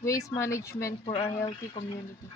Waste management for a healthy community.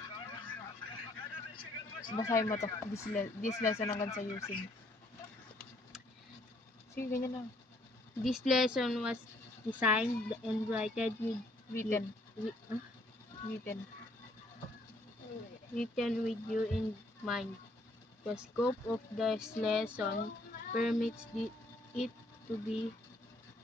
Basahin mo to. This lesson hanggang sa using. Sige, ganyan na. This lesson was designed and written Written. written with you in mind. The scope of this lesson permits it to be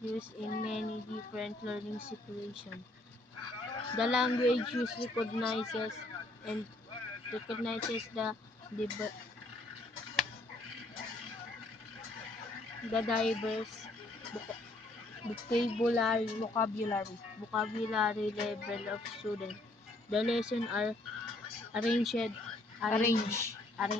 used in many different learning situations. The language used recognizes the diverse vocabulary level of students. The lessons are arranged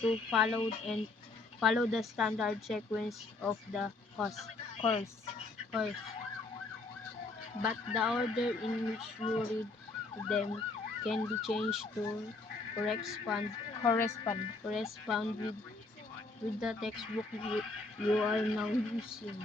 to follow the standard sequence of the course. But the order in which you read them can be changed to correspond with the textbook you are now using.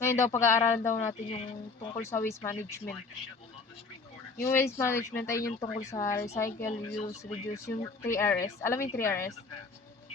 Ngayon daw, pag-aaralan daw natin yung tungkol sa waste management. Yung waste management ay yung tungkol sa recycle, reuse, reduce, yung 3Rs. Alam mo yung 3Rs?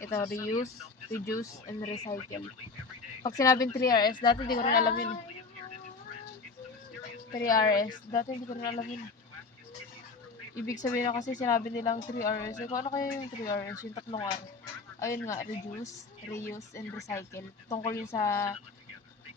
Ito, reuse, reduce, and recycle. Pag sinabing 3Rs, dati hindi ko rin alam yun. 3Rs, dati hindi ko rin alam yun. Ibig sabihin na kasi sinabi nilang 3Rs. Ikaw, ano kaya yung 3Rs? Yung tatlong R. Ayun nga, reduce, reuse, and recycle. Tungkol yun sa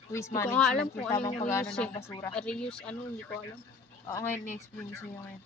waste Hindi ko nga alam management, kung yung ano tamang yung pag-ano reuse ng basura. Reuse hindi ko alam. Oo, ngayon, i-explain ko sa'yo ngayon.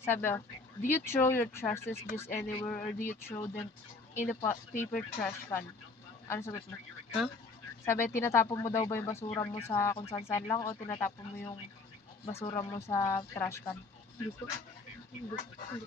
Sabi, do you throw your trashes just anywhere or do you throw them in the paper trash can? Ano sagot mo? Huh? Sabi, tinatapon mo daw ba yung basura mo sa kung saan lang o tinatapon mo yung basura mo sa trash can? Hindi ko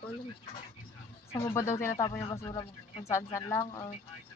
alam. Saan mo ba daw tinatapon yung basura mo? Kung saan lang o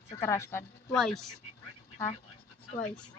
sa trash can? Twice. Ha? Twice.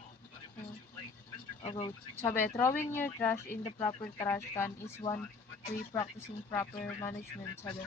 Okay. Sabi, throwing your trash in the proper trash can is one way practicing proper management. Sabi,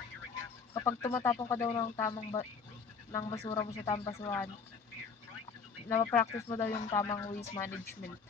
kapag tumatapon ka daw ng tamang ng basura mo sa tamang basurahan, napapractice mo daw yung tamang waste management.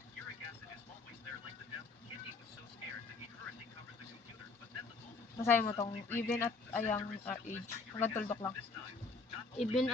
Basahin mo tong, even at a young age. Hanggang tuldok lang. Even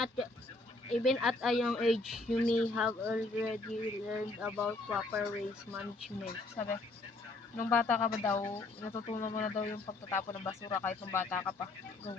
at a young age, you may have already learned about proper waste management. Sabi, nung bata ka ba daw, natutunan mo na daw yung pagtatapon ng basura kahit nung bata ka pa. Go.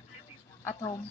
At home.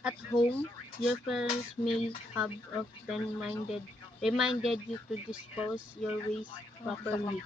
At home, your parents may have often reminded you to dispose your waste properly.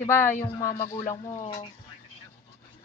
Diba yung mga magulang mo,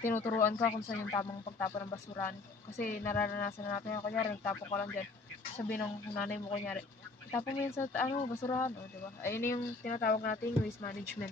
tinuturuan ka kung saan yung tamang pagtapon ng basuran. Kasi nararanasan na natin, kunyari, nagtapon ka lang dyan. Sabi ng nanay mo, kunyari, tapon mo yun sa basurahan. O, diba? Ayun yung tinatawag natin waste management.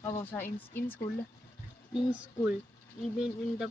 Ako sa in school. In school, even in the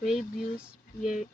previous year,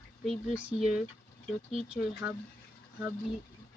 your teacher have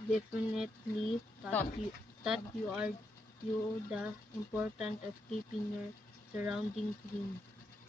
definitely taught you the importance of keeping your surroundings clean.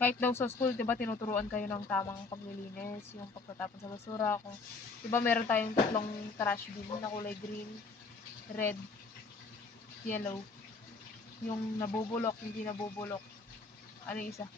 Kahit daw sa school, diba, tinuturuan kayo ng tamang paglilinis, yung pagtatapon sa basura. Kung, diba, meron tayong tatlong trash bin na kulay green, red, yellow. Yung nabubulok, hindi nabubulok. Ano yung isa?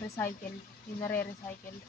Recycle. Yung nare-recycle.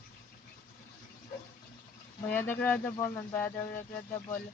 Biodegradable, non-biodegradable,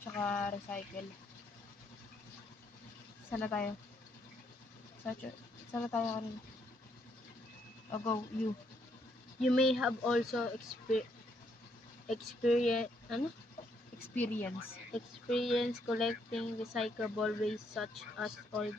tsaka recycle. Sana tayo kanina. O, go, you. You may have also experience collecting recyclable waste such as old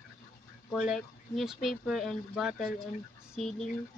collect newspaper and bottle and selling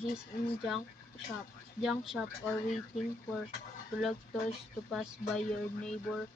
this in junk shop or waiting for collectors to pass by your neighborhood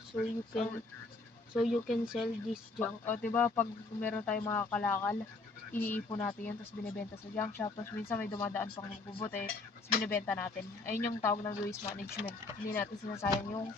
so you can sell this junk. O, diba, pag meron tayong mga kalakal, iniipon natin yan, tapos binibenta sa junk shop, tapos minsan may dumadaan pang magbubuti, tapos binibenta natin. Ayun yung tawag ng waste management. Hindi natin sinasayang yung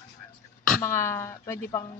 mga pwede pang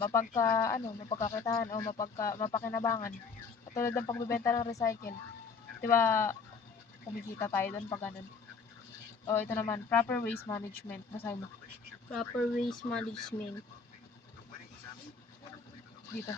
mapagkakitaan o mapakinabangan. Katulad ng pagbebenta ng recycle. 'Di ba? Kumikita tayo doon pag ganun. Ito naman, proper waste management. Basahin mo. Proper waste management. Dito.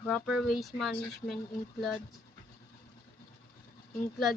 Proper waste management includes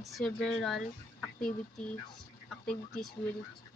several activities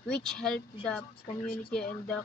which help the community and the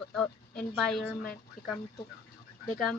environment become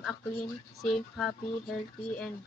a clean, safe, happy, healthy, and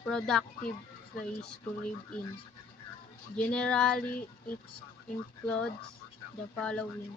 productive place to live in. Generally, it includes the following.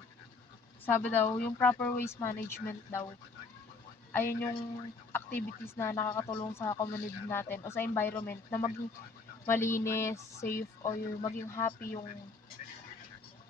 Sabi daw, yung proper waste management daw, ayun yung activities na nakakatulong sa community natin o sa environment na maging malinis, safe, o yung maging happy yung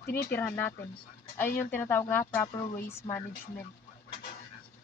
tinitirahan natin. Ayun yung tinatawag na proper waste management.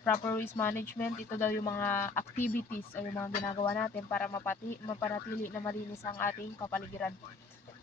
Proper waste management, ito daw yung mga activities o yung mga ginagawa natin para mapanatili na malinis ang ating kapaligiran.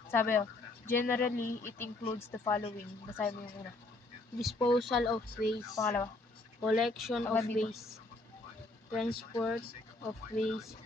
Sabi, generally, it includes the following. Basahin mo yung una. Disposal of waste, Pangalawa, collection of hanggang dito. waste, transport of waste,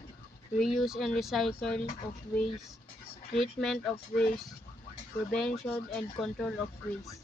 reuse and recycle of waste, treatment of waste, prevention and control of waste.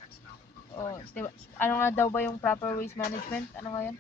Diba? Ano nga daw ba yung proper waste management? Ano nga yun?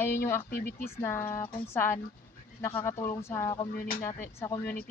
Ayun yung activities na kung saan nakakatulong sa community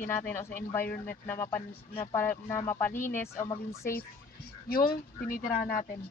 natin o sa environment na mapalinis o maging safe yung tinitirahan natin.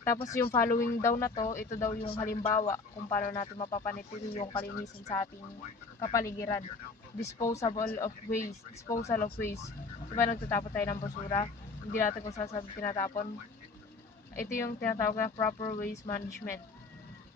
Tapos yung following daw na to, ito daw yung halimbawa kung paano natin mapapanatili yung kalinisan sa ating kapaligiran. Disposal of waste. Diba nagtatapon tayo ng basura? Hindi natin kung saan tinatapon. Ito yung tinatawag na proper waste management.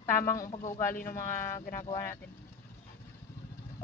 Tamang pag-uugali ng mga ginagawa natin.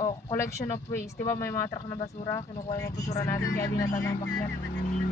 Collection of waste. Diba may mga truck na basura, kinukuha yung basura natin kaya di natatambak yan.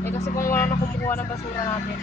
Kasi kung wala na kumukuha ng basura natin,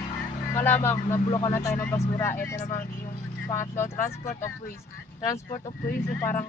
malamang nablokan na tayo ng basura. Ito naman yung pangatlo, transport of waste. Transport of waste yung parang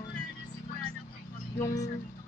yung,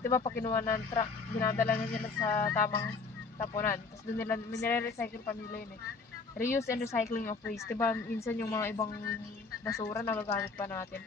diba pag kinuha ng truck, dinadala na nila sa tamang tapunan. Tapos doon nire-recycle pa nila yun eh. Reuse and recycling of waste. Diba minsan yung mga ibang basura nagagamit pa natin.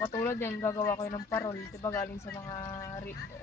Katulad yan, gagawa kayo ng parol, diba galing sa mga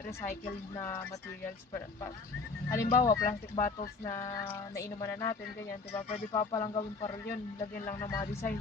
recycled na materials. Halimbawa, plastic bottles na nainuman na natin, ganyan, diba? Pwede pa palang gawin parol yun, lagyan lang ng mga design.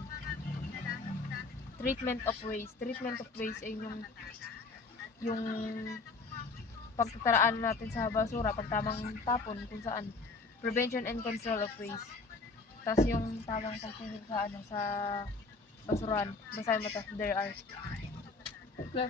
Treatment of waste ay yung pagtataraan natin sa basura, pag tamang tapon kung saan. Prevention and control of waste. Tapos yung tamang pagtigil sa basuran. Basahin mo to.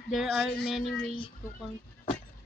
There are many ways to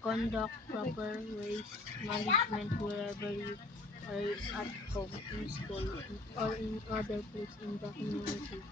conduct proper waste management wherever you are, at home, in school, or in other place in the community.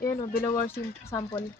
Yun below our sample.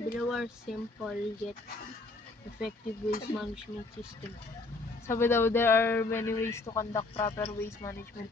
Below are simple yet effective waste management system. Sabi daw, there are many ways to conduct proper waste management.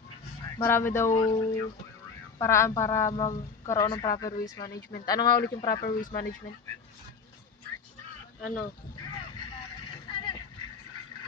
Marami daw paraan para magkaroon ng proper waste management. Ano nga ulit yung proper waste management?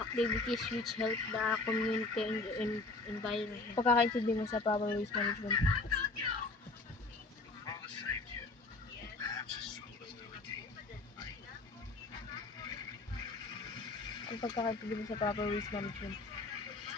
Activities which help the community and environment. Pagkakaintindi mo sa proper waste management. Ang pagkakaintindi mo sa proper waste management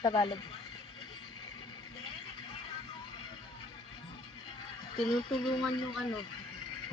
sa Tagalog. Tinutulungan yung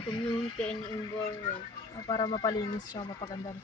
community and environment. Para mapalinis siya, mapaganda.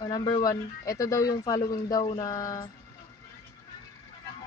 Number 1, ito daw yung following daw na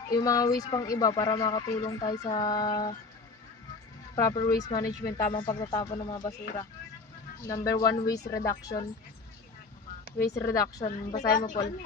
yung mga waste pang iba para makatulong tayo sa proper waste management, tamang pagtatapon ng mga basura. Number 1, waste reduction. Basahin mo, Paul.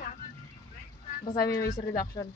Basahin mo yung waste reduction.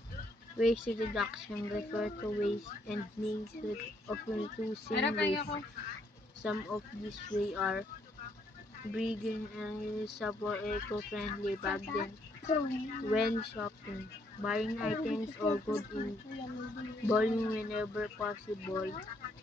Waste reduction refer to waste and means of reducing waste. Some of these ways are bringing and reusable eco-friendly bags when shopping, buying items or goods in volume whenever possible,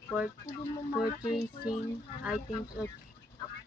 purchasing items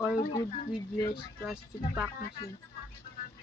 or goods with less plastic packaging,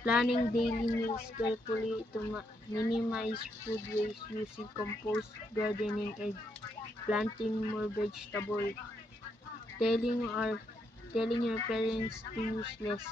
planning daily meals carefully to minimize food waste using compost, gardening, and planting more vegetables, telling your parents to use less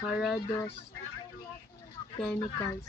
hazardous chemicals,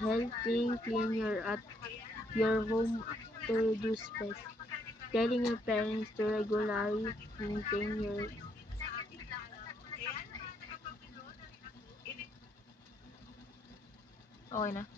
helping clean your home to reduce pests, telling your parents to regularly maintain your Okay na.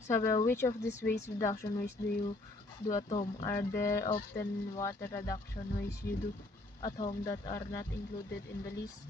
Sabi, which of these waste reduction ways do you do at home? Are there often water reduction ways you do at home that are not included in the list?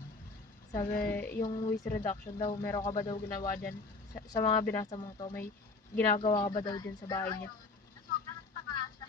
Sabi, yung waste reduction daw, meron ka ba daw ginawa dyan? Sa mga binasa mong to, may ginagawa ka ba daw dyan sa bahay niyo?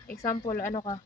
Example, ano ka?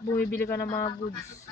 Bumibili ka ng mga goods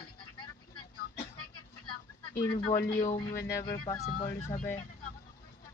in volume whenever possible. Sabi,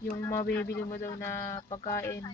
yung mga binibili mo daw na pagkain,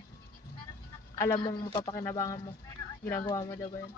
alam mong mapapakinabangan mo. Ginagawa mo daw ba yun?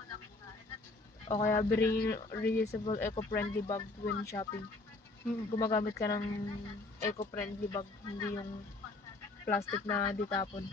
O kaya bring reusable eco-friendly bag when shopping. Gumagamit ka ng eco-friendly bag, hindi yung plastic na ditapon.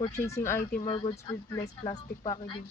Purchasing item or goods with less plastic packaging.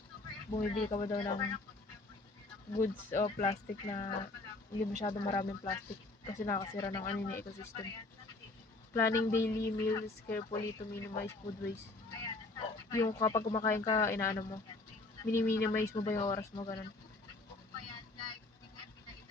Bumibili ka ba daw ng goods o plastic na hindi masyado maraming plastic kasi nakasira ng anime ecosystem. Planning daily meals carefully to minimize food waste. Yung kapag kumakain ka, inaano mo, mini-minimize mo ba yung oras mo, ganun.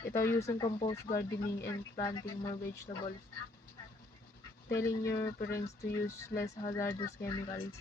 Ito, using compost gardening and planting more vegetables. Telling your parents to use less hazardous chemicals.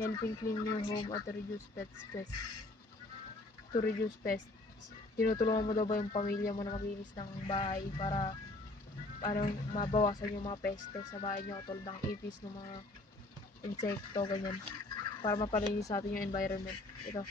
Helping clean your home at reduce pests. To reduce pests. Tinutulungan mo daw ba yung pamilya mo na maglinis ng bahay para mabawasan yung mga peste sa bahay niyo tulad ng ipis ng mga insekto, ganyan. Para mapalinis sa atin yung environment. Ito.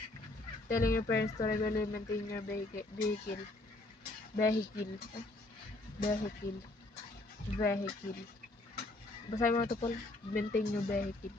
Telling your parents to regularly maintain your vehicle. Basahin mo ito, Paul. Maintain your vehicle.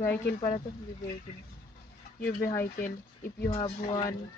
Vehicle pala to, hindi vehicle. Your vehicle. If you have one,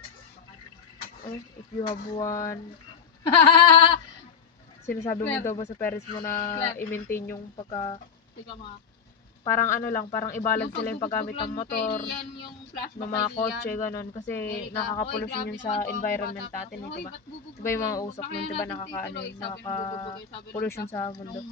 sinasabi mo daw ba sa parents mo na i-maintain yung parang ano lang, parang i-balance sila yung paggamit ng motor, ng mga kotse, ganun. Kasi nakaka-pollution yun sa environment natin, di ba? Diba yung mga usok nun, diba nakaka-pollution sa mundo.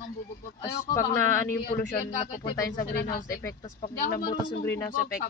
Tapos pag na ano yung pollution, napupunta yun sa greenhouse effect. Tapos pag nabutas yung greenhouse effect,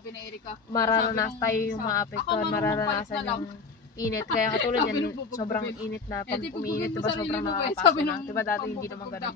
mararanasan tayo yung maapektuhan, mararanasan yung init. Kaya katulad yan, sobrang init na. Pag umiinit, diba sobrang nakakapaso na. Diba dati hindi naman ganun.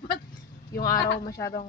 Yung araw masyadong